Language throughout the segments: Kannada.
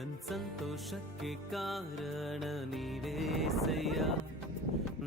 ನನ್ ಸಂತೋಷಕ್ಕೆ ಕಾರಣ ನೀವೇಸಯ್ಯ,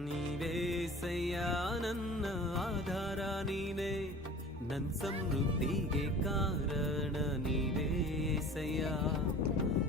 ನೀವೇಸಯ್ಯ ನನ್ನ ಆಧಾರ ನೀನೇ, ನನ್ ಸಮೃದ್ಧಿಗೆ ಕಾರಣ ನೀವೇಸಯ್ಯ,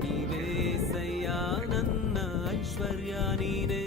ನೀವೇಸಯ್ಯ ನನ್ನ ಐಶ್ವರ್ಯ ನೀನೇ,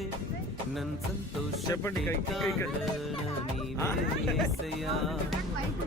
ನನ್ ಸಂತೋಷಕ್ಕೆ ಕಾರಣ ನೀವೇಸಯ್ಯ,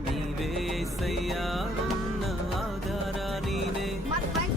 ನೀವೇಸಯ್ಯ ನನ್ನ ಆಧಾರ ನೀನೇ,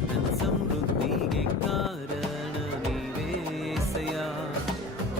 ನನ್ ಸಮೃದ್ಧಿಗೆ ಕಾರಣ ನೀವೇಸಯ್ಯ,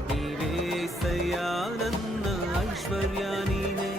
ನೀವೇಸಯ್ಯ ನನ್ನ ಐಶ್ವರ್ಯ ನೀನೇ,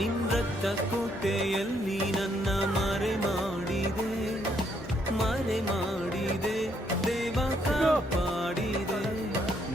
ನಿನ್ ರಕ್ತ ಕೋಟೆಯಲ್ಲಿ ನನ್ನ ಮರೆ ಮಾಡಿದೆ, ಮರೆ ಮಾಡಿದೆ ದೇವ ಕಾಪಾಡಿದೆ,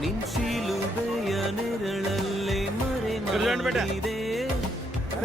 ನಿನ್ ಶಿಲುಬೆಯ ನೆರಳಲ್ಲೇ ಮರೆ ಮಾಡಿದೆ,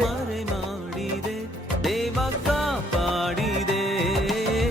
ಮರೆ ಮಾಡಿದೆ ದೇವ ಕಾಪಾಡಿದೆ,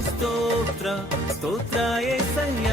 ಸ್ತೋತ್ರ ಸ್ತೋತ್ರ యేసయ్య,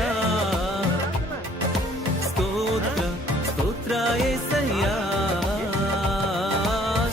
ಸ್ತೋತ್ರ ಸ್ತೋತ್ರ యేసయ్య,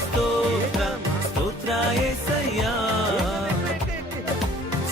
ಸ್ತೋತ್ರ ಸ್ತೋತ್ರ యేసయ్య,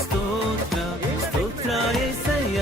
ಸ್ತೋತ್ರ ಸ್ತೋತ್ರ యేసయ్య.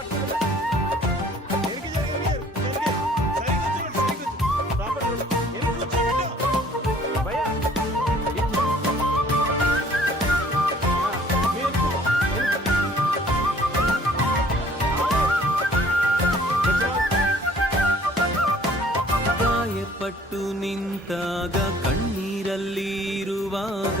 ಪಟ್ಟು ನಿಂತಾಗ ಕಣ್ಣೀರಲ್ಲಿ ಇರುವಾಗ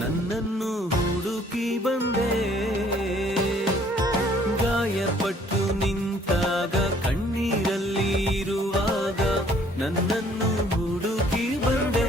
ನನ್ನನ್ನು ಹುಡುಕಿ ಬಂದೆ, ಗಾಯಪಟ್ಟು ನಿಂತಾಗ ಕಣ್ಣೀರಲ್ಲಿ ಇರುವಾಗ ನನ್ನನ್ನು ಹುಡುಕಿ ಬಂದೆ,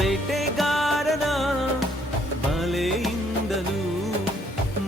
ಬೇಟೆಗಾರನ ಬಲೆಯಿಂದಲೂ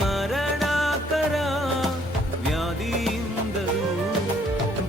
ಮರಣಕರ ವ್ಯಾಧಿಯಿಂದಲೂ,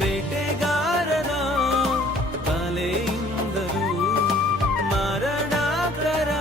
ಬೇಟೆಗಾರನ ಬಲೆಯಿಂದಲೂ ಮರಣಕರ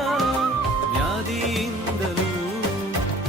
ವ್ಯಾಧಿಯಿಂದಲೂ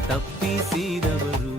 ತಪ್ಪಿಸಿದವರು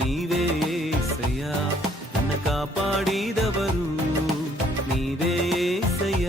ನೀವೇ యేసయ్య, ನನ್ನ ಕಾಪಾಡಿದವರು ನೀವೇ యేసయ్య,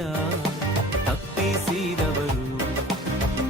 ತಪ್ಪಿಸಿದವರು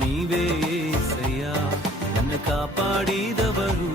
ನೀವೇ యేసయ్య, ನನ್ನ ಕಾಪಾಡಿದವರು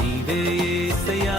ನೀವೇ యేసయ్య,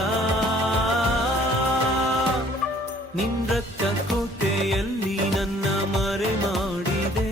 ನಿನ್ ರಕ್ತ ಕೋಟೆಯಲ್ಲಿ ನನ್ನ ಮರೆ ಮಾಡಿದೆ,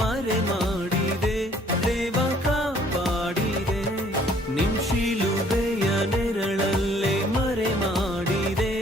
ಮರೆ ಮಾಡಿದೆ ದೇವ ಕಾಪಾಡಿದೆ, ನಿನ್ ಶಿಲುಬೆಯ ನೆರಳಲ್ಲೇ ಮರೆ ಮಾಡಿದೆ,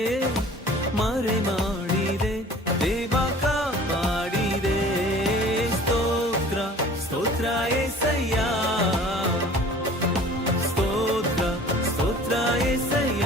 ಮರೆ ಮಾಡಿದೆ ದೇವ ಕಾಪಾಡಿದೆ, ಸ್ತೋತ್ರ ಸ್ತೋತ್ರ యేసయ్య, ಸ್ತೋತ್ರ ಸ್ತೋತ್ರ యేసయ్య,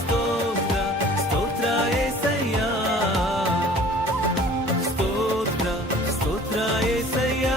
ಸ್ತೋತ್ರ ಸ್ತೋತ್ರ యేసయ్య, ಸ್ತೋತ್ರ ಸ್ತೋತ್ರ యేసయ్య.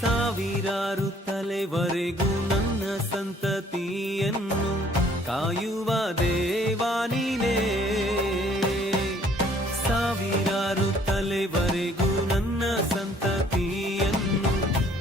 ಸಾವಿರಾರು ತಲೆವರೆಗೂ ನನ್ನ ಸಂತತಿಯನ್ನು ಕಾಯುವ ದೇವಾ ನೀನೇ, ಸಾವಿರಾರು ತಲೆವರೆಗೂ ನನ್ನ ಸಂತತಿಯನ್ನು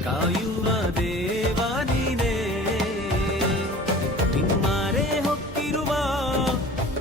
ಕಾಯುವ ದೇವಾ ನೀನೇ, ನಿಮ್ಮರೆ ಹೊಕ್ಕಿರುವ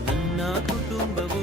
ನನ್ನ ಕುಟುಂಬವು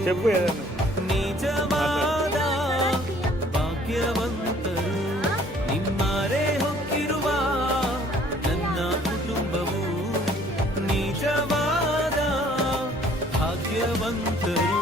ನಿಜವಾದ ಭಾಗ್ಯವಂತರು, ನಿಮ್ಮರೆ ಹೊಕ್ಕಿರುವ ನನ್ನ ಕುಟುಂಬವು ನಿಜವಾದ ಭಾಗ್ಯವಂತರು,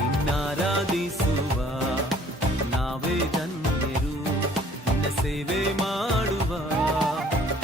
ನಿನ್ನಾರಾಧಿಸುವ ನಾವೇ ಧನ್ಯರು, ನಿನ್ನ ಸೇವೆ ಮಾಡುವ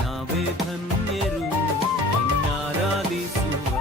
ನಾವೇ ಧನ್ಯರು, ನಿನ್ನಾರಾಧಿಸುವ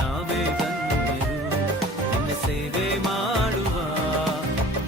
ನಾವೇ ಧನ್ಯರು, ನಿನ್ನ ಸೇವೆ ಮಾಡುವ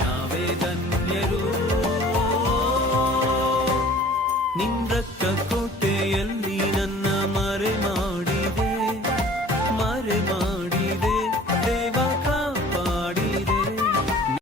ನಾವೇ ಧನ್ಯರು, ನಿನ್ ರಕ್ತ